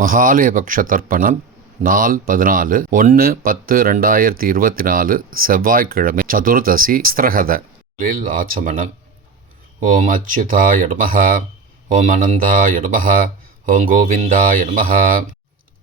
மகாலயபக்ஷ தர்ப்பணம் நாள் 14/1/10/2024 செவ்வாய்க்கிழமை சதுர்தசி ஸ்திரகத ஆச்சமனம். ஓம் அச்சுதாய நமஹ, ஓம் அனந்தாய நமஹ, ஓம் கோவிந்தாய நமஹ.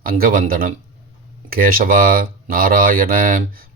அங்கவந்தனம். கேசவா, நாராயண,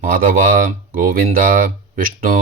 மாதவா, கோவிந்தா, விஷ்ணு,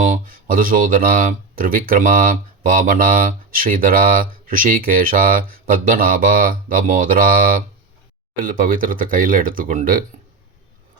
மதுசூதனா, திரிவிக்ரமா, வாமனா, ஸ்ரீதரா, ரிஷிகேஷா, பத்மநாபா, தாமோதரா. பவித்திரத்தை கையில் எடுத்துக்கொண்டு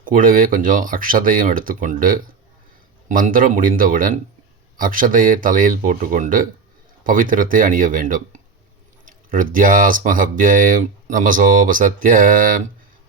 கூடவே கொஞ்சம் அக்ஷதையும் எடுத்துக்கொண்டு மந்திரம் முடிந்தவுடன் அக்ஷதையை தலையில் போட்டுக்கொண்டு பவித்திரத்தை அணிய வேண்டும். ருத்யாஸ்மஹவ்யே நமசோபசத்ய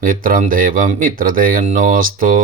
மித்ரம் தேவம் மித்ரதேயன்னோஸ்தோ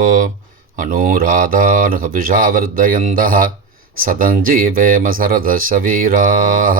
அனுராதானுஹவிஷாவர்தயந்தः சதஞ்சீவேம சரதசவீராः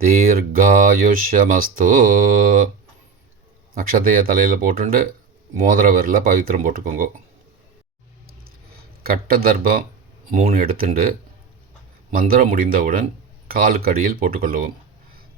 தீர்காயுஷ்யமஸ்து. அக்ஷதையை தலையில் போட்டுண்டு மோதிர விரலில் பவித்திரம் போட்டுக்கோங்க. கட்ட தர்ப்பம் 3 எடுத்துண்டு மந்திரம் முடிந்தவுடன் காலுக்கு அடியில் போட்டுக்கொள்ளவும்.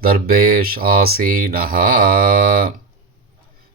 தர்பேஷ் ஆசீனஹா,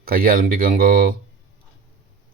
கையை அலம்பிக்கோங்கோ.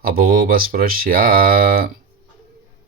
அபோபஸ்பிரஷ்யா,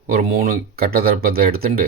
ஒரு 3 கட்ட தர்ப்பத்தை எடுத்துட்டு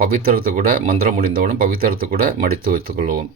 பவித்திரத்தை கூட மந்திரம் முடிந்தவுடன் பவித்திரத்தை கூட மடித்து வைத்துக்கொள்வோம்.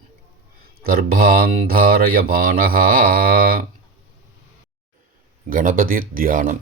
தர்பாந்தாரயமானஹா. கணபதி தியானம்.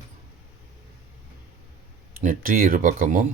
நெற்றி இரு பக்கமும்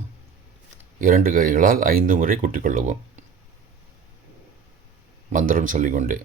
2 கைகளால் 5 முறை குட்டிக்கொள்ளவும். மந்திரம் சொல்லிக்கொண்டே.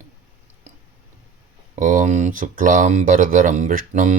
ஓம் சுக்லாம்பரதரம் விஷ்ணும்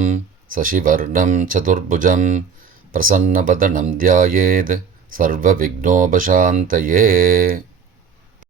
சசிவர்ணம் சதுர்புஜம் பிரசன்னபதனம் தியாயேத் சர்வ விக்னோபசாந்தயே.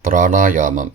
பிராணாயாமம்.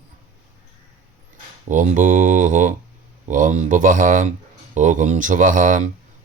ஓம் பூஹ, ஓம் புவஹ, ஓம் சுவஹ,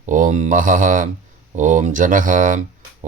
ஓம் மஹஹ, ஓம் ஜனஹ,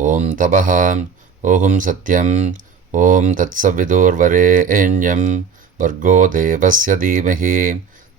ஓம் தபஹ, ஓம் சத்யம், ஓம் தத்சவிதுர்வரேண்யம் வர்கோ தேவஸ்ய தீமஹி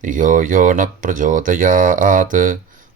धियो यो न प्रचोदयात्.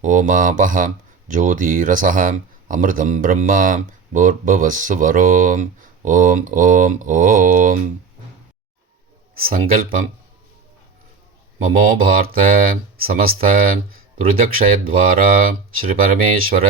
ओमापः ज्योतिरसः अमृतं ब्रह्मा भूर्भुवस्सुवरों. ஓம் ஓம் ஓம். சங்கல்பம். ममो भारत समस्त दुरितक्षयद्वारा श्रीपरमेश्वर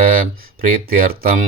प्रीत्यर्थम्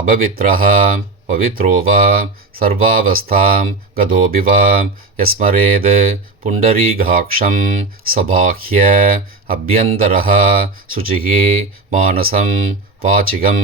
अपवित्रः पवित्रो वा सर्वावस्थां गतोऽपि वा यस्मरेद् पुण्डरीकाक्षं सबाह्य अभ्यन्तरः शुचिः मानसं वाचिकं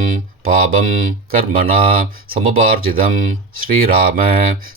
पापं कर्मणा समुपार्जितं श्रीराम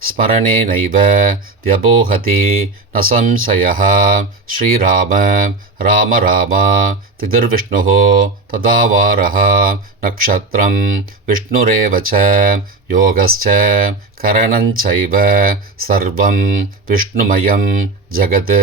स्मरणेनैव व्यपोहति न संशयः. श्रीराम राम राम तिथिर्विष्णुः तथा वारः नक्षत्रं विष्णुरेव च योगश्च करणञ्चैव सर्वं विष्णुमयं जगत्.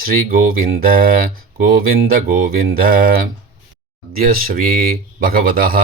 श्रीगोविन्द गोविन्द गोविन्द. अद्य श्री भगवतः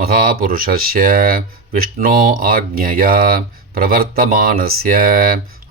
महापुरुषस्य विष्णो आज्ञया प्रवर्तमानस्य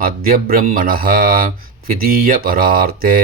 अद्य ब्रह्मणः द्वितीयपरार्थे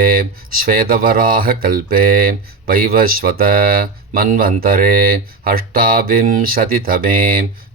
श्वेतवराहकल्पे वैवस्वत मन्वन्तरे 28तमे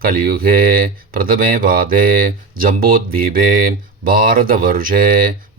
कलियुगे प्रथमे पादे जम्बूद्वीपे भारतवर्षे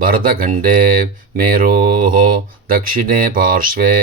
भरतखण्डे मेरोः दक्षिणे पार्श्वे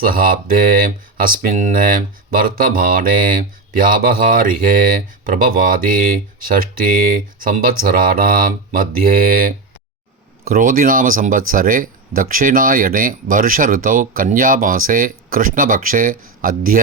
सहाब्दे अस्मिन् वर्तमाने व्यावहारिके प्रभवादि 6 संवत्सराणां मध्ये क्रोधिनाम संवत्सरे दक्षिणायने वर्ष ऋतौ कन्यामासे कृष्णपक्षे अद्य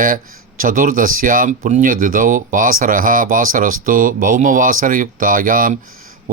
चतुर्दश्यां पुण्यतिथौ वासरः वासरस्तु भौमवासरयुक्तायाम्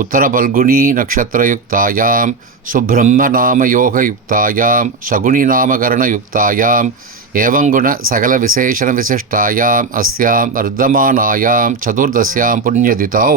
उत्तरफल्गुनी नक्षत्रयुक्तायां सुब्रह्मनामयोगयुक्तायां शकुनिनामकरणयुक्तायां एवं गुण सकलविशेषणविशिष्टायाम् अस्यां वर्धमानायां चतुर्दश्यां पुण्यतिथौ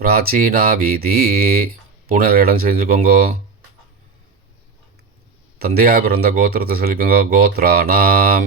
प्राचीना வீதி. பூனல் இடம் செஞ்சுக்கோங்கோ. தந்தையாக பிறந்த கோத்திரத்தை சொல்லிக்கோங்க. கோத்ரானாம்.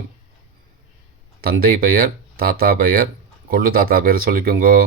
தந்தை பெயர், தாத்தா பெயர், கொள்ளு தாத்தா பெயர் சொல்லிக்கோங்கோ.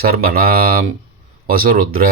சர்மனாம் வசுருத்ர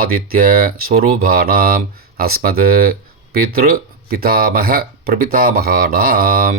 ஆதித்ய ஸ்வரூபானாம் அஸ்மத் பித்ரு பிதாமக பிரபிதாமகானாம்.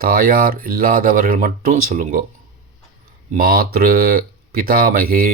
தாயார் இல்லாதவர்கள் மட்டும் சொல்லுங்கோ. மாத்ரு பிதாமகி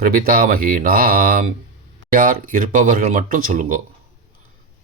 பிரபிதாமகி நாம். யார் இருப்பவர்கள் மட்டும் சொல்லுங்கோ.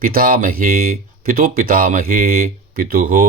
பிதாமகி பிது பிதாமகி பிதுஹோ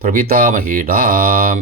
பிரபிதாமகினாம்.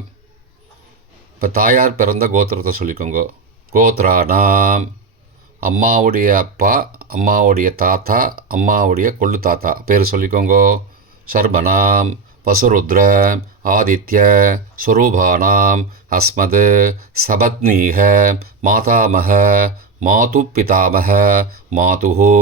இப்போ தாயார் பிறந்த கோத்திரத்தை சொல்லிக்கோங்க. கோத்ரானாம், அம்மாவுடைய அப்பா, அம்மாவுடைய தாத்தா, அம்மாவுடைய கொள்ளு தாத்தா பேர் சொல்லிக்கோங்க. சர்மனாம் வசுருத்ர ஆதித்ய ஸ்வரூபானாம் அஸ்மத் சபத்னீக மாதாமக மாது பிதாமக மாதுஹோ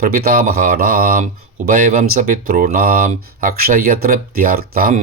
பிரபிதாமகானாம் உபயவம்சபித்ருணாம் அக்ஷயத்ருப்தியர்த்தம்.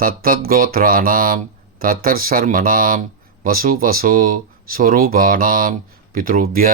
தத்தத்கோத்ரானாம் தத்தர்ஷர்மனாம் வசு வசு ஸ்வரூபானாம் பித்ருவ்ய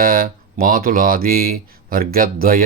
மாதுலாதி வர்க்கத்வய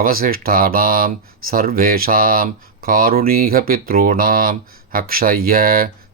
அவசிஷ்டானாம் சர்வேஷாம் காருணீகபித்ருணாம் அக்ஷய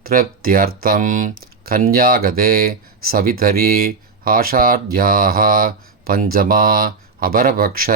திருப்தியர்த்தம் கன்யாகதே சவிதரி ஆஷாட்யாः பஞ்சமா அபரபக்ஷ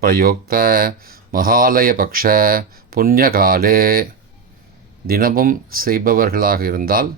பிரயுக்த மகாலயபக்ஷ புண்ணியகாலே. தினமும் செய்பவர்களாக இருந்தால்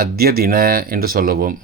அத்ய தின என்று சொல்லவும்,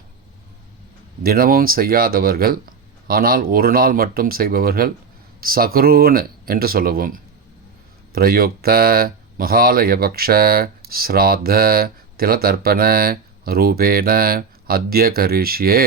தினமும் செய்யாதவர்கள் ஆனால் ஒரு நாள் மட்டும் செய்பவர்கள் சகுரூன் என்று சொல்லவும். பிரயுக்த மகாலயபக்ஷ ஸ்ராத்த திலதர்ப்பண ரூபேன அத்ய கரிஷ்யே.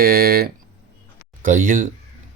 கையில்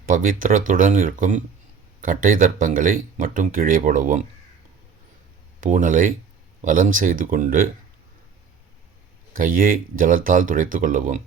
பவித்திரத்துடன் இருக்கும் கட்டை தர்ப்பங்களை மட்டும் கீழே போடவும். பூனலை வலம் செய்து கொண்டு கையை ஜலத்தால் துடைத்து கொள்ளவும்.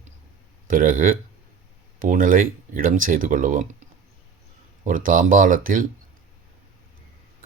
பிறகு பூனலை இடம் செய்து கொள்ளவும். ஒரு தாம்பாளத்தில்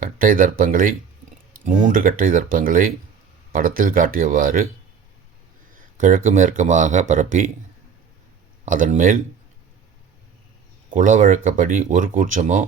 கட்டை தர்ப்பங்களை 3 கட்டை தர்ப்பங்களை படத்தில் காட்டியவாறு கிழக்கு மேற்குமாக பரப்பி அதன் மேல் குலவழக்கப்படி 1 கூர்ச்சமோ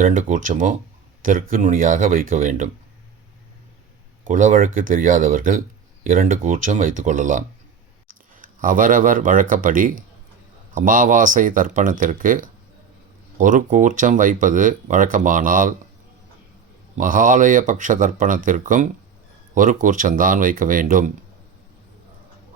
2 கூர்ச்சமோ தெற்கு நுனியாக வைக்க வேண்டும். குலவழக்கு தெரியாதவர்கள் 2 கூர்ச்சம் வைத்துக்கொள்ளலாம். அவரவர் வழக்கப்படி அமாவாசை தர்ப்பணத்திற்கு 1 கூர்ச்சம் வைப்பது வழக்கமானால் மகாலய பக்ஷ தர்ப்பணத்திற்கும் 1 கூர்ச்சம்தான் வைக்க வேண்டும்.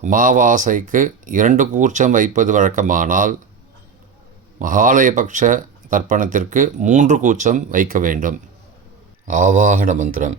அமாவாசைக்கு 2 கூர்ச்சம் வைப்பது வழக்கமானால் மகாலயபக்ஷ தர்ப்பணத்திற்கு 3 கூர்ச்சம் வைக்க வேண்டும். ஆவாகன மந்திரம்.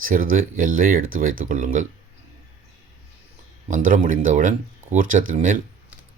சிறிது எல்லை எடுத்து வைத்துக் கொள்ளுங்கள். மந்திரம் முடிந்தவுடன் கூர்ச்சத்தின் மேல்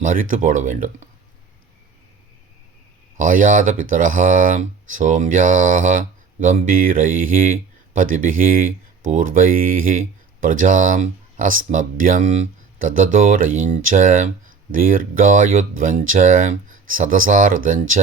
மரித்து போட வேண்டும். ஆயாத பிதரஹ சோம்யாஹ கம்பீரைஹி பதிபிஹி பூர்வைஹி பிரஜாம் அஸ்மப்யம் தததோரயிஞ்ச தீர்காயுத்வஞ்ச சதசாரதஞ்ச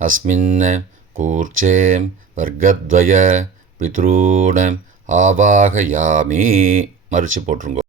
அஸ்மின் கூர்ச்சே வர்க்கத்வய பித்ரூண ஆவாகயாமி. மறித்து போட்டுருங்கோ.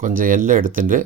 கொஞ்சம் எல்லை எடுத்துட்டு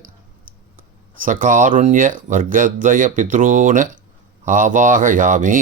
சகாருண்ய வர்க்கத்வய பித்ரூண ஆவாகயாமி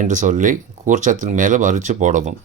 என்று சொல்லி கூர்ச்சத்தின் மேலே மறித்து போடவும்.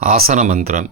ஆசன மந்திரம்.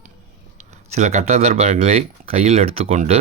சில கட்டதர்பங்களை கையில் எடுத்துக்கொண்டு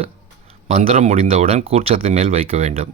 மந்திரம் முடிந்தவுடன் கூர்ச்சத்தின் மேல் வைக்க வேண்டும்.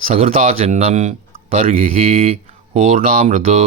சகிருதா சின்னம் பர்கிஹி ஊர்ணாமிருது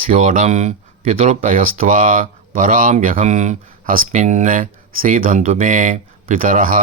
ஸ்யோனம் பிதுருப்பயஸ்துவா வராம்யகம் அஸ்மின் சீதந்துமே பிதரஹ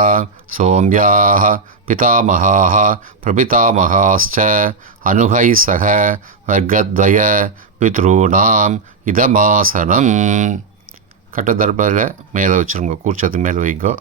சோம்யாஹ பிதாமகாஹ பிரபிதாமகாஸ்ச அனுகை சக வர்க்கத்வய பித்ருணாம் இதமாசனம். கட்டதர்பத்தில் மேலே வச்சுருங்க. கூர்ச்சத்து மேலே வைங்கோ.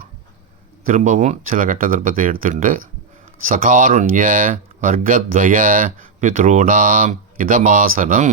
திரும்பவும் சில கட்டதர்பத்தை எடுத்துட்டு சகாருண்ய வர்க்கத்வய பித்ருணாம் இதமாசனம்.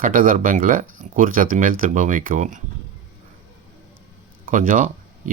கட்டதர்பங்களை கூர்ச்சத்து மேல் திரும்பவும் வைக்கவும். கொஞ்சம்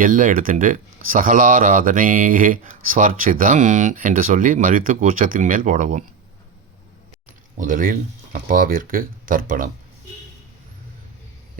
எல்லை எடுத்துட்டு சகலாராதனை ஸ்வர்ச்சிதம் என்று சொல்லி மறித்து கூர்ச்சத்தின் மேல் போடவும். முதலில் அப்பாவிற்கு தர்ப்பணம்.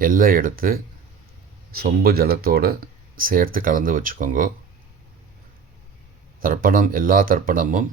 எல்லை எடுத்து சொம்பு ஜலத்தோடு சேர்த்து கலந்து வச்சுக்கோங்க. தர்ப்பணம் எல்லா தர்ப்பணமும்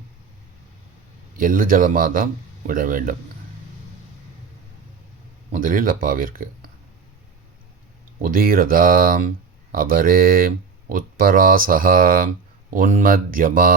எள்ளு ஜலமாக தான் விட வேண்டும். முதலில் அப்பாவிற்கு உதீரதாம் அபரே உத்பராசஹ உன்மத்யமா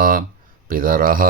பிதரஹ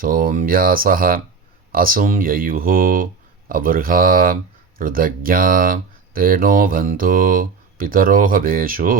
சோம்யாசஹ அசும் யயுஹு அபர்ஹா ருதக்ஞா தேனோ பந்தோ பிதரோஹவேஷு.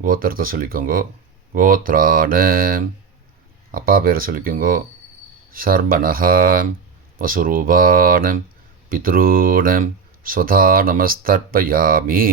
கோத்திரத்தை சொல்லிக்கோங்க. கோத்ரான அப்பா பேரை சொல்லிக்கோங்க. ஷர்மணः வசுரூபான் பித்ரூன் ஸ்வதா நமஸ்தர்ப்பயாமி.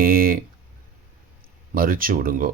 மறிச்சு விடுங்கோ,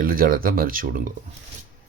எள்ளு ஜலத்தை மறிச்சு விடுங்கோ.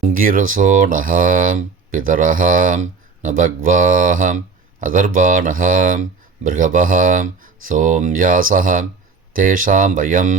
அங்கிரசோ நகாம் பிதரஹாம் நபக்வாஹாம் அதர்வானஹாம் பிருகபஹாம் சோம்யாசஹாம் தேஷாம் வயம்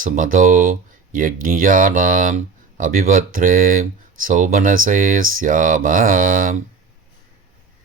சுமதோ யக்ஞியானாம் அபிபத்ரே சௌமனசே ஸ்யாமாம்.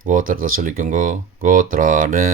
கோத்திரத்தை சொல்லிக்கோங்கோ. கோத்ரானு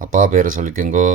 அப்பா பேரை சொல்லிக்கோங்கோ.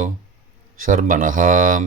ஷர்மணஹாம்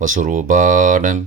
வசுரூபான்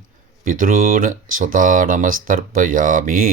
பித்ரூன் ஸ்வதா நமஸ்தர்ப்பயாமி.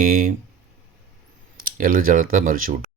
எள்ளு ஜலத்தை மறிச்சு விட்டு.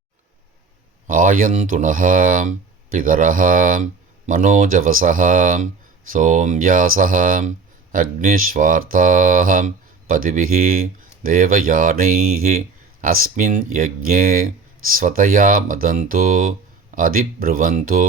ஆயந்துனஹாம் பிதரஹாம் மனோஜவசஹாம் சோம்யாசஹாம் அக்னிஸ்வார்த்தாஹாம் பதிபிஹி தேவயானைஹி அஸ்மின் யஜ்ஞே ஸ்வதயா மதந்தோ அதிப்ருவந்தோ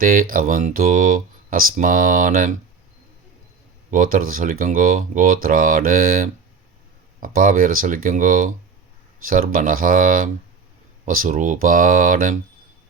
தே அவந்தோ அஸ்மான். கோத்திரத்தை சொல்லிக்கோங்கோ. கோத்ரானு அப்பா பேரை சொல்லிக்கோங்கோ. ஷர்மணஹாம் வசுரூபான்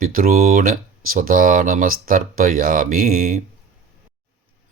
பித்ரூன் ஸ்வதா நமஸ்தர்ப்பயாமி.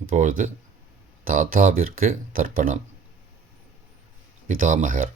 இப்பொழுது தாத்தாவிற்கு தர்ப்பணம். பிதாமகர்.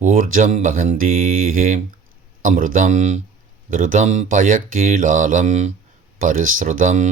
ஊர்ஜம் மகந்தீஹி அமிர்தம் கிருதம் பயக்கீலாலம் பரிஸ்ருதம்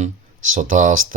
ஸ்வதாஸ்த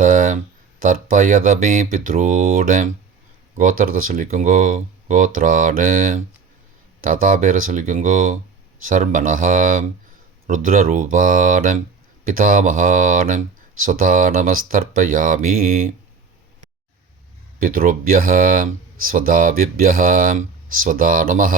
தர்ப்பயதமே பித்ரூன். கோத்திரத்தை சொல்லிக்கோங்கோ. கோத்ரானு தாத்தா பேரை சொல்லிக்கோங்கோ. ஷர்மணஹாம் ருத்ரரூபான் பிதாமகான் ஸ்வதா நமஸ்தர்ப்பயாமி. பித்ருப்யஹ ஸ்வதாவிப்யஹ ஸ்வதா நமः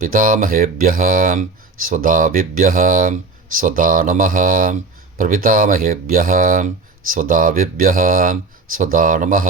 பிதாமகேப்யஹ ஸ்வதாவிப்யஹ ஸ்வதா நமः பிரபிதாமகேப்யஹ ஸ்வதாவிப்யஹ ஸ்வதா நமः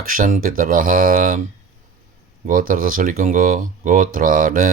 அக்ஷன் பிதரஹ. கோத்திரத்தை சொல்லிக்கோங்கோ. கோத்ரானு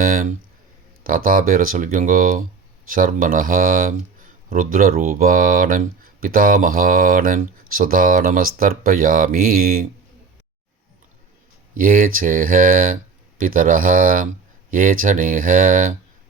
தாத்தா பேரை சொல்லிக்கோங்கோ. ஷர்மணஹாம் ருத்ரரூபான் பிதாமகான் ஸ்வதா நமஸ்தர்ப்பயாமி. ये चेह पितरः ये च नेह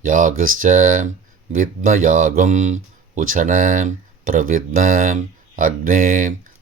यागश्च विद्मयागम् उचन प्रविद्म अग्ने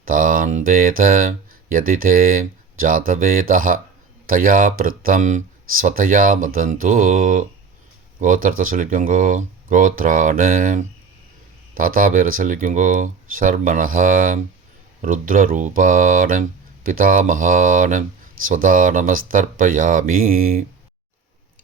तान् वेद यदि ते जातवेदः तया पृत्तं स्वतया मदन्तु. கோத்திரத்தை சொல்லிக்கோங்கோ. கோத்ரானு தாத்தா பேரை சொல்லிக்கோங்கோ. ஷர்மணஹாம் ருத்ரரூபான் பிதாமகான் ஸ்வதா நமஸ்தர்ப்பயாமி.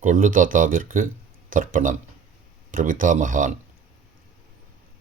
கொள்ளு தாத்தாவிற்கு தர்ப்பணம். பிரபிதாமகான்.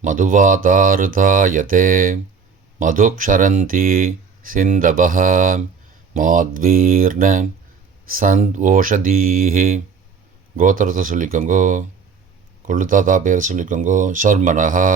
மதுவாதாருதாயதே மதுக்ஷரந்தி சிந்தபஹ மாத்வீர்ண சந்த்வோஷதீஹி. கோத்திரத்தை சொல்லிக்கோங்கோ. கொள்ளு தாத்தா பேர் சொல்லிக்கோங்கோ. ஷர்மணஹா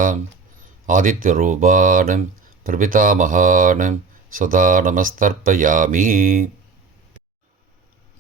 ஆதித்யரூபான் பிரபிதாமகான் ஸ்வதா நமஸ்தர்ப்பயாமி.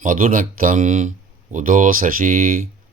மதுநக்தம் உதோசசி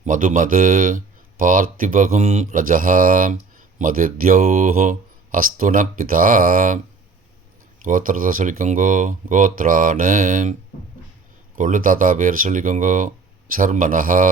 மதுமது பார்த்திபகும் ரஜः மதித்யௌः அஸ்துன பிதா. கோத்திரத்தை சொல்லிக்கோங்கோ. கோத்ரானு கொள்ளு தாத்தா பேர் சொல்லிக்கோங்கோ. ஷர்மணஹா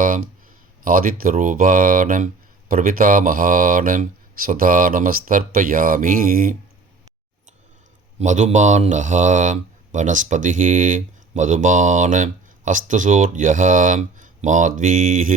ஆதித்யரூபான் பிரபிதாமகான் ஸ்வதா நமஸ்தர்ப்பயாமி. மதுமான்னஹ வனஸ்பதிः மதுமான் அஸ்து சூர்யः மாத்வீः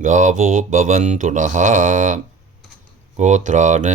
காவோ பவந்து நः. கோத்ரானு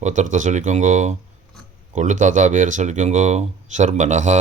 கோத்திரத்தை சொல்லிக்கோங்கோ. கொள்ளு தாத்தா பேர் சொல்லிக்கோங்கோ. ஷர்மணஹா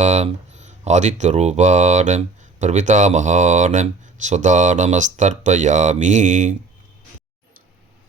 ஆதித்யரூபான் பிரபிதாமகான் ஸ்வதா நமஸ்தர்ப்பயாமி.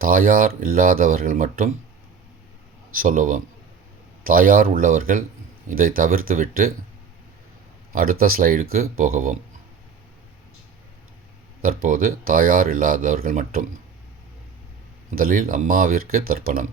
தாயார் இல்லாதவர்கள் மட்டும் சொல்லவும். தாயார் உள்ளவர்கள் இதை தவிர்த்துவிட்டு அடுத்த ஸ்லைடுக்கு போகவும். தற்போது தாயார் இல்லாதவர்கள் மட்டும். முதலில் அம்மாவிற்கு தர்ப்பணம்.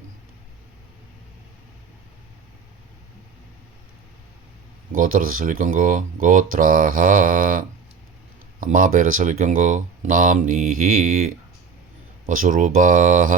கோத்திரத்தை சொல்லிக்கோங்கோ. கோத்ராஹா அம்மா பேரை சொல்லிக்கோங்கோ. நாம் நீஹி வசுரூபாஹ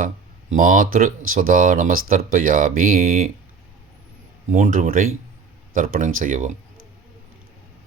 மாத்ரு ஸ்வதா நமஸ்தர்ப்பயாமி. 3 முறை தர்ப்பணம் செய்யவும்.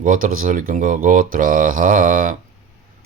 கோத்திரத்தை சொல்லிக்கோங்கோ. கோத்ராஹா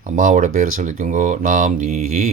அம்மாவோட பேர் சொல்லிக்கோங்கோ. நாம் நீஹி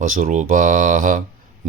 வசுரூபாக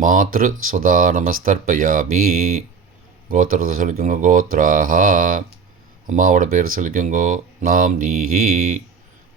மாத்ரு சுதா நமஸ்தர்ப்பயாமி. கோத்திரத்தை சொல்லிக்கோங்க. கோத்ராக. அம்மாவோட பேர் சொல்லிக்கோங்கோ. நாம் நீஹி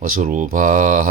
வசுரூபாக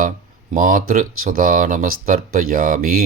மாத்ரு சுதா நமஸ்தர்ப்பயாமி.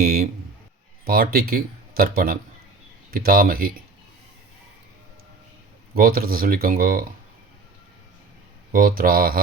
பாட்டிக்கு தர்ப்பணம். பிதாமகி. கோத்திரத்தை சொல்லிக்கோங்கோ. கோத்ராக.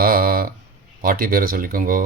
பாட்டி பேரை சொல்லிக்கோங்கோ.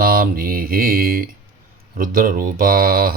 நாம் நீஹி ருத்ரரூபாக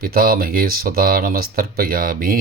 பிதாமகி ஸ்வதா நமஸ்தர்ப்பயாமி.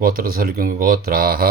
கோத்திரத்தை சொல்லிக்கோங்க. கோத்ராக.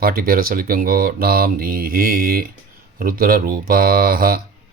பாட்டி பேரை சொல்லிக்கோங்கோ. நாம் நீஹி ருத்ரரூபாக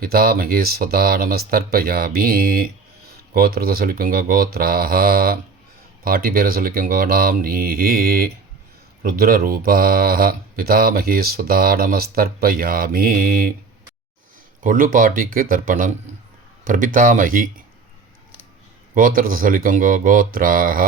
பிதாமகி ஸ்வதா நமஸ்தர்ப்பயாமி. கோத்திரத்தை சொல்லிக்கோங்க. கோத்ராக. பாட்டி பேரை சொல்லிக்கோங்க. நாம் நீஹி ருத்ரரூபாக பிதாமகி ஸ்வதா நமஸ்தர்ப்பயாமி. கொள்ளு பாட்டிக்கு தர்ப்பணம். பிரபிதாமகி. கோத்திரத்தை சொல்லிக்கோங்க. கோத்ராக.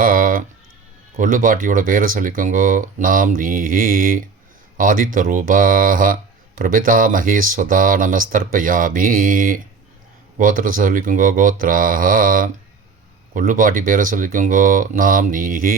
கொள்ளு பாட்டியோட பேரை சொல்லிக்கோங்க. நாம் நீஹி ஆதித்யரூபாக பிரபிதாமகி ஸ்வதா நமஸ்தர்ப்பயாமி. கோத்திரத்தை சொல்லிக்கோங்க. கோத்ராக. கொள்ளு பாட்டி பேரை சொல்லிக்கோங்க. நாம் நீஹி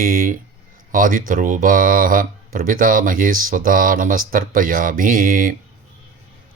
ஆதித்யரூபாக பிரபிதாமகி ஸ்வதா நமஸ்தர்ப்பயாமி.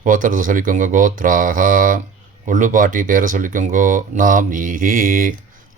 கோத்திரத்தை சொல்லிக்கோங்க. கோத்ராக. கொள்ளு பாட்டி பேரை சொல்லிக்கோங்கோ. நாம் நீஹி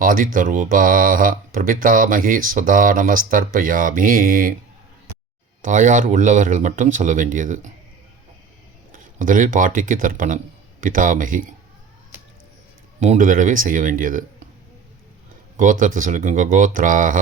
ஆதித்யரூபாக பிரபிதாமகி ஸ்வதா நமஸ்தர்ப்பயாமி. தாயார் உள்ளவர்கள் மட்டும் சொல்ல வேண்டியது. முதலில் பாட்டிக்கு தர்ப்பணம். பிதாமகி 3 தடவை செய்ய வேண்டியது. கோத்திரத்தை சொல்லிக்கோங்க. கோத்ராக.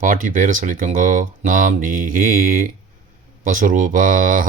பாட்டி பேரை சொல்லிக்கோங்கோ. நாம் நீஹி வசுரூபாக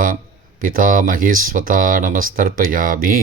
பிதாமகி ஸ்வதா நமஸ்தர்ப்பயாமி.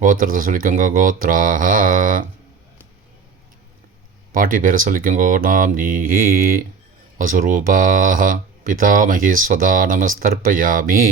கோத்திரத்தை சொல்லிக்கோங்க. கோத்ராக. பாட்டி பேரை சொல்லிக்கோங்கோ. நாம் நீஹி வசுரூபாக பிதாமகி ஸ்வதா நமஸ்தர்ப்பயாமி.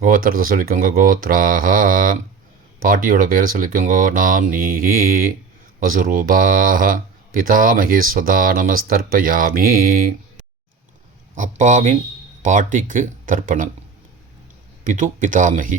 கோத்திரத்தை சொல்லிக்கோங்க. கோத்ராக. பாட்டியோட பேரை சொல்லிக்கோங்கோ. நாம் நீஹி வசுரூபாக பிதாமகி ஸ்வதா நமஸ்தர்ப்பயாமி. அப்பாவின் பாட்டிக்கு தர்ப்பணம். பிது பிதாமகி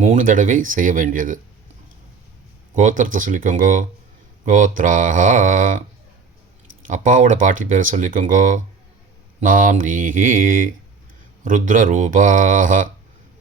3 தடவை செய்ய வேண்டியது. கோத்திரத்தை சொல்லிக்கோங்கோ. கோத்ராக. அப்பாவோட பாட்டி பேரை சொல்லிக்கோங்கோ. நாம் நீஹி ருத்ரரூபாக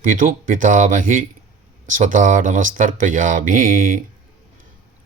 பிது பிதாமகி ஸ்வதா நமஸ்தர்ப்பயாமி.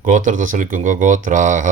கோத்திரத்தை சொல்லிக்கோங்கோ. கோத்ராக.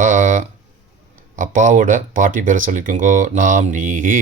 அப்பாவோட பாட்டி பேரை சொல்லிக்கோங்கோ. நாம் நீஹி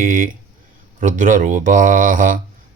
ருத்ரரூபாக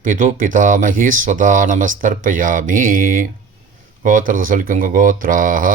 பிது பிதாமகி ஸ்வதா நமஸ்தர்ப்பயாமி. கோத்திரத்தை சொல்லிக்கோங்க. கோத்ராக.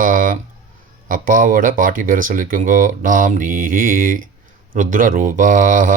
அப்பாவோட பாட்டி பேரை சொல்லிக்கோங்கோ. நாம் நீஹி ருத்ரரூபாக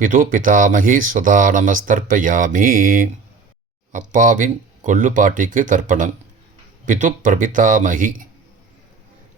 பிது பிதாமகி ஸ்வதா நமஸ்தர்ப்பயாமி. அப்பாவின் கொள்ளு பாட்டிக்கு தர்ப்பணம். பிது பிரபிதாமகி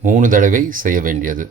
3 தடவை செய்ய வேண்டியது.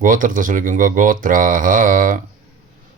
கோத்திரத்தை சொல்லிக்கோங்க. கோத்ராக.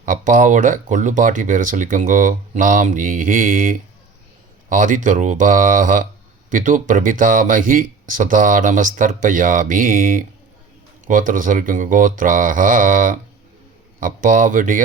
அப்பாவோட கொள்ளு பாட்டி பேரை சொல்லிக்கோங்கோ. நாம் நீஹி ஆதித்யரூபாக பிது பிரபிதாமகி ஸ்வதா நமஸ்தர்ப்பயாமி. கோத்திரத்தை சொல்லிக்கோங்க. கோத்ராக. அப்பாவுடைய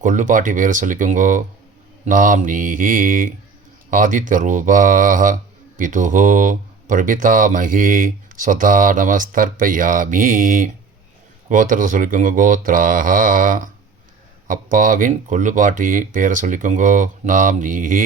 கொள்ளு பாட்டி பேரை சொல்லிக்கோங்கோ. நாம் நீஹி ஆதித்யரூபாக பிது பிரபிதாமகி ஸ்வதா நமஸ்தர்ப்பயாமி. கோத்திரத்தை சொல்லிக்கோங்க. கோத்ராக. அப்பாவின் கொள்ளு பாட்டி பேரை சொல்லிக்கோங்கோ. நாம் நீஹி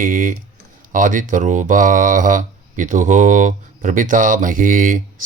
ஆதித்யரூபாக பிது பிரபிதாமகி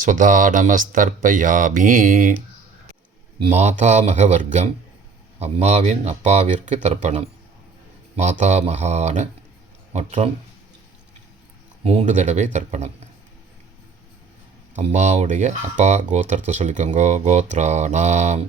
ஸ்வதா நமஸ்தர்ப்பயாமி. மாதாமக வர்க்கம். அம்மாவின் அப்பாவிற்கு தர்ப்பணம். மாதாமகான மற்றும் 3 தடவை தர்ப்பணம். அம்மாவுடைய அப்பா கோத்திரத்தை சொல்லிக்கோங்கோ. கோத்ரானாம்.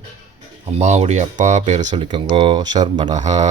அம்மாவுடைய அப்பா பேரை சொல்லிக்கோங்கோ. ஷர்மனஹா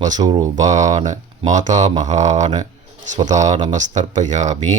வசுரூபான மாதாமகான ஸ்வதா நமஸ்தர்ப்பயாமி.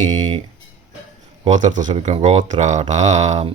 கோத்திரத்தை சொல்லிக்கோங்க. கோத்ரானாம்.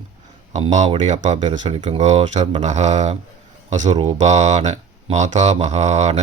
அம்மாவுடைய அப்பா பேரை சொல்லிக்கோங்கோ. ஷர்மனஹா வசுரூபான மாதாமகான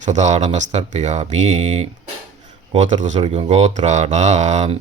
ஸ்வதா நமஸ்தர்ப்பயாமி. கோத்திரத்தை சொல்லிக்கோங்க. கோத்ரானாம்.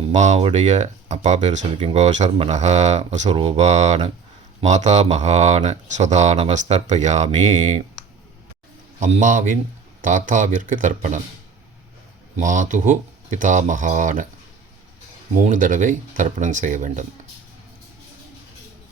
அம்மாவுடைய அப்பா பேர் சொல்லிக்கோங்கோ. ஷர்மனஹ வசுரூபான மாதாமகான ஸ்வதா நமஸ்தர்ப்பயாமி. அம்மாவின் தாத்தாவிற்கு தர்ப்பணம். மாதுகு பிதாமகான 3 தடவை தர்ப்பணம் செய்ய வேண்டும்.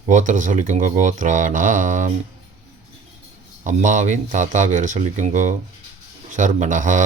கோத்திர சொல்லிக்கோங்க. கோத்ரானாம். அம்மாவின் தாத்தா பேர் சொல்லிக்கோங்கோ. சர்மனஹா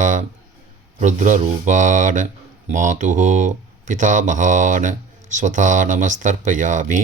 ருத்ரரூபான மாதுகு பிதாமகான ஸ்வதா நமஸ்தர்ப்பயாமி.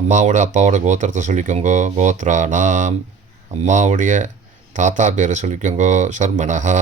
அம்மாவோட அப்பாவோட கோத்திரத்தை சொல்லிக்கோங்கோ. கோத்ரானாம். அம்மாவுடைய தாத்தா பேரை சொல்லிக்கோங்கோ. சர்மனஹா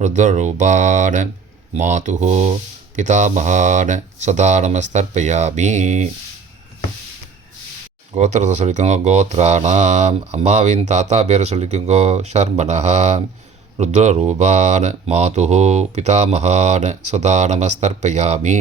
ருத்ரரூபான மாதுகு பிதாமகான சதா நமஸ்தர்ப்பயாமி. கோத்திரத்தை சொல்லிக்கோங்க. கோத்ரானாம். அம்மாவின் தாத்தா பேரை சொல்லிக்கோங்கோ. சர்மனஹா ருத்ரரூபான மாதுகு பிதாமகான சதா நமஸ்தர்ப்பயாமி.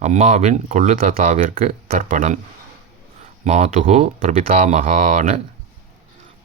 அம்மாவின் கொள்ளு தாத்தாவிற்கு தர்ப்பணம். மாதுகு பிரபிதாமகான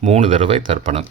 3 தடவை தர்ப்பணம்.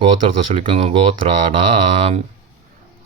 கோத்திரத்தை சொல்லிக்கோங்க. கோத்ரானாம்.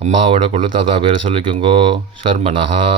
அம்மாவோட கொள்ளு தாத்தா பேர் சொல்லிக்கோங்கோ. சர்மனஹா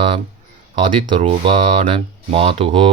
ஆதித்யரூபான மாதுகு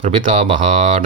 பிரபிதாமகான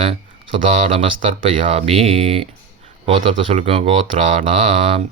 சதா நமஸ்தர்ப்பயாமி. கோத்திரத்தை சொல்லிக்கோங்க. கோத்ரானாம்.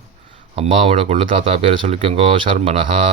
அம்மாவோட கொள்ளு தாத்தா பேர் சொல்லிக்கோங்கோ. சர்மனஹா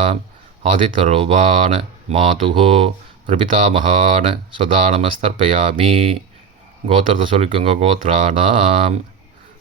ஆதித்யரூபான மாதுகு பிரபிதாமகான சதா நமஸ்தர்ப்பயாமி. கோத்திரத்தை சொல்லிக்கோங்க. கோத்ரானாம்.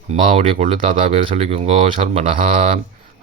அம்மாவுடைய கொள்ளு தாத்தா பேர் சொல்லிக்கோங்கோ. சர்மனஹா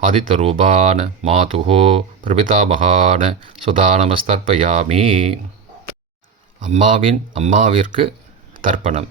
ஆதித்யரூபான மாதுகு பிரபிதாமகான சதா நமஸ்தர்ப்பயாமி. அம்மாவின் அம்மாவிற்கு தர்ப்பணம்.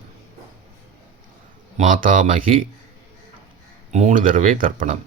மாதாமகி 3 தடவை தர்ப்பணம்.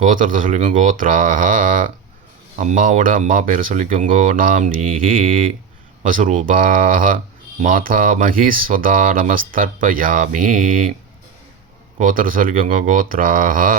கோத்திரத்தை சொல்லிக்கோங்க. கோத்ராஹா. அம்மாவோட அம்மா பேர் சொல்லிக்கோங்கோ. நாம் நீஹி வசுரூபாக மாதாமகி ஸ்வதா நமஸ்தர்ப்பயாமி. கோத்திரம் சொல்லிக்கோங்க. கோத்ராஹா.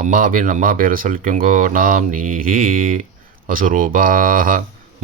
அம்மாவின் அம்மா பேர் சொல்லிக்கோங்கோ. நாம் நீஹி வசுரூபாக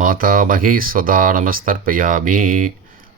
மாதாமகி ஸ்வதா நமஸ்தர்ப்பயாமி.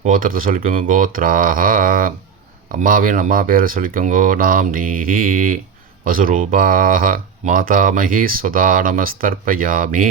கோத்திரத்தை சொல்லிக்கோங்க. கோத்ராஹா. அம்மாவின் அம்மா பேரை சொல்லிக்கோங்கோ. நாம் நீஹி வசுரூபாக மாதாமகி ஸ்வதா நமஸ்தர்ப்பயாமி.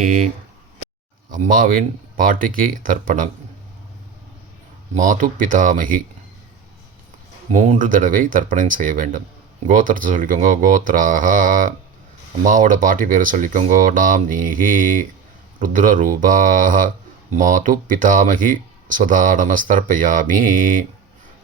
அம்மாவின் பாட்டிக்கு தர்ப்பணம். மாது பிதாமகி 3 தடவை தர்ப்பணம் செய்ய வேண்டும். கோத்திரத்தை சொல்லிக்கோங்க. கோத்ராஹா. அம்மாவோட பாட்டி பேரை சொல்லிக்கோங்கோ. நாம் நீஹி ருத்ரரூபாக மாது பிதாமகி ஸ்வதா நமஸ்தர்ப்பயாமி.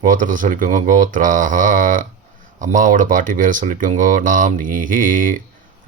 கோத்திரத்தை சொல்லிக்கோங்க. கோத்ராஹா. அம்மாவோட பாட்டி பேரை சொல்லிக்கோங்கோ. நாம் நீஹி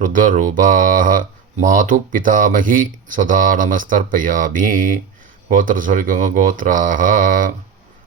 ருத்ரரூபாக மாது பிதாமகி ஸ்வதா நமஸ்தர்ப்பயாமி. கோத்திரத்தை சொல்லிக்கோங்க. கோத்ராஹா.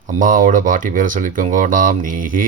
அம்மாவோட பாட்டி பேரை சொல்லிக்கோங்கோ. நாம் நீஹி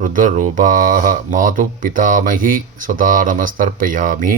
ருத்ரரூபாக மாது பிதாமகி ஸ்வதா நமஸ்தர்ப்பயாமி.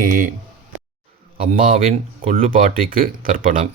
அம்மாவின் கொள்ளு பாட்டிக்கு தர்ப்பணம்.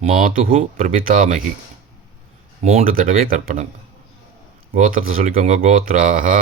மாதுகு பிரபிதாமகி 3 தடவை தர்ப்பணம். கோத்திரத்தை சொல்லிக்கோங்க. கோத்ராஹா.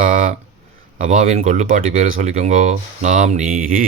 அம்மாவின் கொள்ளுப்பாட்டி பேரை சொல்லிக்கோங்கோ. நாம் நீஹி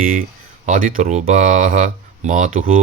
ஆதித்யரூபாக மாதுகு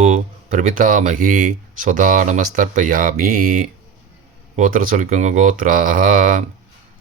பிரபிதாமகி ஸ்வதா நமஸ்தர்ப்பயாமி. கோத்திரம் சொல்லிக்கோங்க. கோத்ராஹா.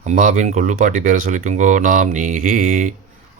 அம்மாவின் கொள்ளுப்பாட்டி பேரை சொல்லிக்கோங்கோ. நாம் நீஹி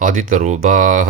ஆதித்யரூபாக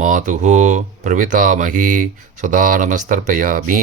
மாதுகு பிரபிதாமகி ஸ்வதா நமஸ்தர்ப்பயாமி.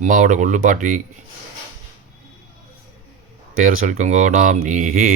அம்மாவோட கொள்ளுப்பாட்டி பேர் சொல்லிக்கோங்கோ. நாம் நீஹி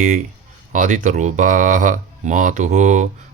ஆதித்யரூபாக மாதுகு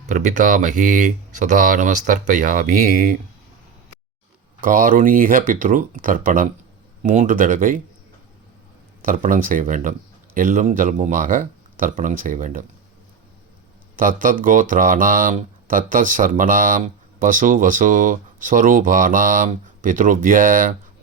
பிரபிதாமகி சதா நமஸ்தர்ப்பயாமி. காருணீக பித்ரு தர்ப்பணம். 3 தடவை தர்ப்பணம் செய்ய வேண்டும். எள்ளும் ஜலமுமாக தர்ப்பணம் செய்ய வேண்டும். தத்தத் கோத்ரானாம் தத்தத் சர்மனாம் வசு வசு ஸ்வரூபானாம் பித்ருவ்ய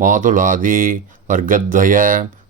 மாதுலாதி வர்க்கத்வய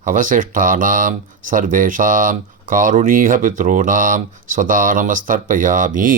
அவசிஷ்டானாம் சர்வேஷாம் காருணீக பித்ருணாம் ஸ்வதா நமஸ்தர்ப்பயாமி.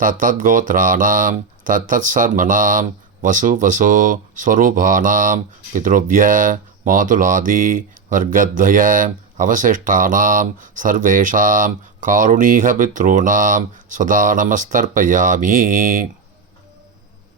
தத்தத் கோத்ரானாம் தத்தத் சர்மனாம் வசு வசு ஸ்வரூபானாம் பித்ருவ்ய மாதுலாதி வர்க்கத்வய அவசிஷ்டானாம் சர்வேஷாம் காருணீக பித்ருணாம் ஸ்வதா நமஸ்தர்ப்பயாமி.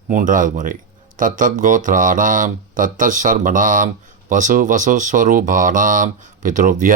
3வது முறை. தத்தத் கோத்ரானாம் தத்தத் சர்மனாம் வசு வசு ஸ்வரூபானாம் பித்ருவ்ய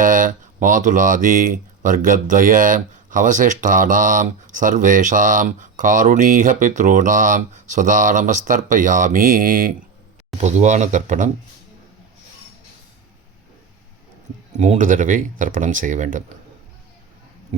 மாதுலாதி வர்க்கத்வய அவசிஷ்டானாம் சர்வேஷாம் காருணீக பித்ருணாம் ஸ்வதா நமஸ்தர்ப்பயாமி. பொதுவான தர்ப்பணம். 3 தடவை தர்ப்பணம் செய்ய வேண்டும்.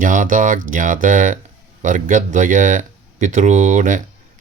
ஞாதா ஞாத வர்க்கத்வய பித்ரூன்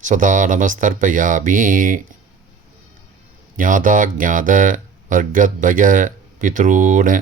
சதா நமஸ்தர்ப்பயாமி. ஞாதா ஞாத வர்க்கத்வய பித்ரூன்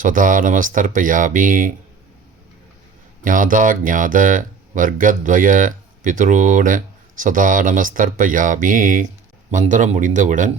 சதா நமஸ்தர்ப்பயாமி. ஞாதா ஞாத வர்க்கத்வய பித்ரூன் சதா நமஸ்தர்ப்பயாமி. மந்திரம் முடிந்தவுடன்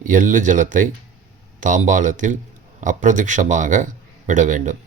எள்ளு ஜலத்தை தாம்பாளத்தில் அப்பிரதிக்ஷமாக விட வேண்டும்.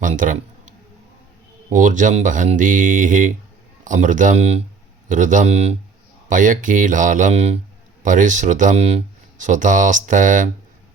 மந்திரம்: ஊர்ஜம் வஹந்தீஹி அமிர்தம் ருதம் பயக்கீலாலம் பரிஸ்ருதம் ஸ்வதாஸ்த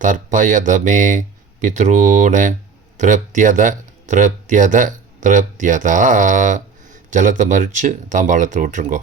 தர்ப்பயதமே பித்ரூன் திருப்தியத திருப்தியத திருப்தியதா. ஜலத்தை மறித்து தாம்பாளத்தில் விட்டுருங்கோ.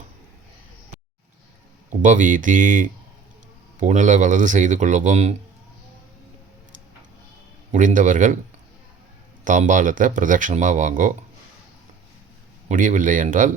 உபவீதி: பூணலை வலது செய்து கொள்ளவும். முடிந்தவர்கள் தாம்பாளத்தை பிரதட்சணமாக வாங்கோ. முடியவில்லை என்றால்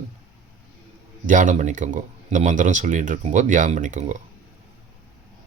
தியானம் பண்ணிக்கோங்க. இந்த மந்திரம் சொல்லிகிட்டு இருக்கும்போது தியானம் பண்ணிக்கோங்க.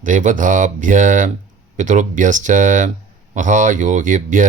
தேவதாபிய பித்ருபியஸ்ச மகாயோகிபிய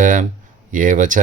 ஏவச்ச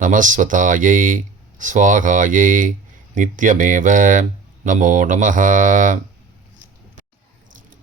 நமஸ்வதாயை ஸ்வாகாயை நித்யமேவ நமோ நமः.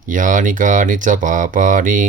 யானி கானி ச பாபானி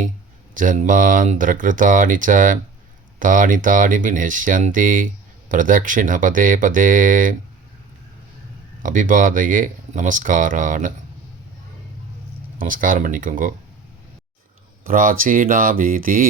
ஜன்மாந்திரகிருதானி ச தானி தானி விநஷ்யந்தி பிரதக்ஷிண பதே பதே. அபிபாதையே நமஸ்காரான்னு நமஸ்காரம் பண்ணிக்கோங்கோ. பிராச்சீனா வீதி: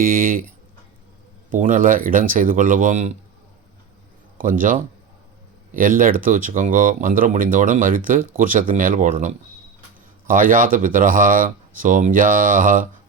பூனலை இடம் செய்து கொள்ளவும். கொஞ்சம் எல்லை எடுத்து வச்சுக்கோங்கோ. மந்திரம் முடிந்தவுடன் மறித்து கூர்ச்சத்து மேலே போடணும். ஆயாத பிதரஹா சோம்யாஹ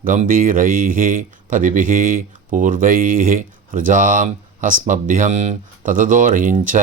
கம்பீரைஹி பதிபிஹி பூர்வைஹி ஹ்ருஜாம் அஸ்மபியம் தததோரயிஞ்ச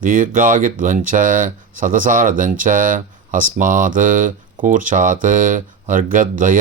தீர்காகித்வஞ்ச சதசாரதஞ்ச அஸ்மாத் கூர்ச்சாத் வர்க்கத்வய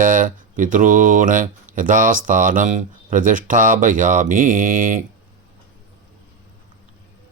பித்ரூன் யதாஸ்தானம் பிரதிஷ்டாபயாமி.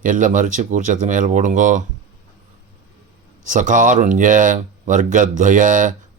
எல்லாம் மறித்து கூர்ச்சத்து மேலே போடுங்கோ. சகாருண்ய வர்க்கத்வய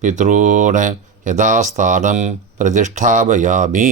பித்ரூன் யதாஸ்தானம் பிரதிஷ்டாபயாமி.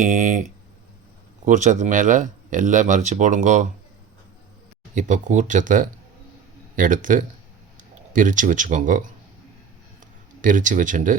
கூர்ச்சத்து மேலே எல்லாம் மறித்து போடுங்கோ. இப்போ கூர்ச்சத்தை எடுத்து பிரித்து வச்சுக்கோங்க. பிரித்து வச்சுட்டு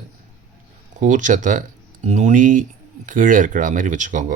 கூர்ச்சத்தை நுனி கீழே இருக்கிற மாதிரி வச்சுக்கோங்க.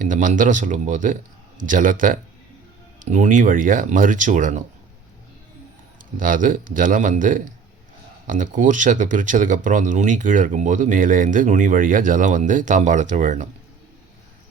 இந்த மந்திரம் சொல்லும்போது ஜலத்தை நுனி வழியாக மறித்து விடணும். அதாவது ஜலம் அந்த கூர்ச்சத்தை பிரித்ததுக்கப்புறம் அந்த நுனி கீழே இருக்கும்போது மேலேருந்து நுனி வழியாக ஜலம் தாம்பாளத்தில் விழணும்.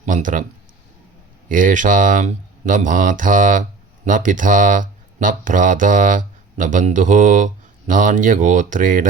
மந்திரம்: ஏஷாம் ந மாதா ந பிதா ந பிராதா ந பந்துஹோ நான்யகோத்ரேண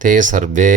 தே சர்வே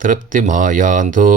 திருப்திமாயாந்து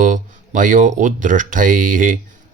மயோ உத்ருஷ்டைः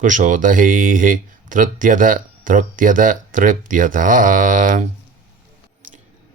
குஷோதகைः திருப்தியத திருப்தியத திருப்தியதா.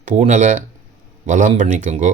பூனலை வலம் பண்ணிக்கோங்கோ.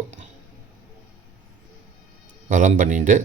வலம் பண்ணிட்டு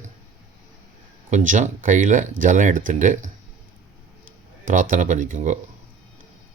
கொஞ்சம் கையில் ஜலம் எடுத்துட்டு பிரார்த்தனை பண்ணிக்கோங்கோ.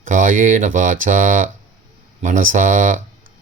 காயேன வாச்சா மனசா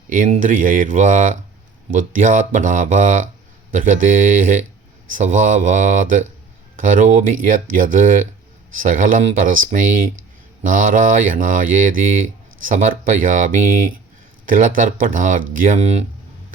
இந்திரியைர்வா புத்தியாத்மனாவா பிருகதேஹ சபாவாத் கரோமி யத் யத் சகலம் பரஸ்மை நாராயணாயேதி சமர்ப்பயாமி. திலதர்ப்பணாக்யம்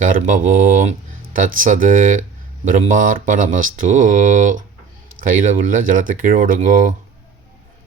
கர்மவோம் தத்சத் பிரம்மார்ப்பணமஸ்து. கையில் உள்ள ஜலத்தை கீழோடுங்கோ.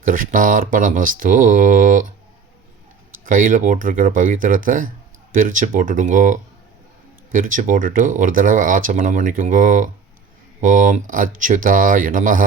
கிருஷ்ணார்ப்பணமஸ்து. கையில் போட்டிருக்கிற பவித்திரத்தை பிரித்து போட்டுடுங்கோ. பிரித்து போட்டுட்டு ஒரு தடவை ஆச்சமனம் பண்ணிக்கோங்கோ. ஓம் அச்சுதாய நமஹ,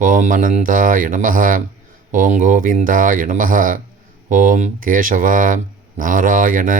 ஓம் அனந்தாய நமஹ, ஓம் கோவிந்தாய நமஹ, ஓம் கேசவ நாராயண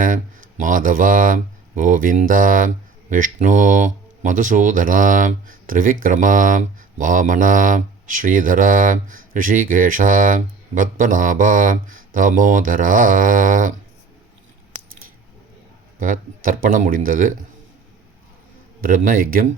மாதவ கோவிந்த விஷ்ணு மதுசூதன திரிவிக்ரம வாமன ஸ்ரீதர ரிஷிகேஷ பத்மநாப தாமோதரா. தர்ப்பணம் முடிந்தது. பிரம்ம யஜ்யம்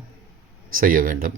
செய்ய வேண்டும்.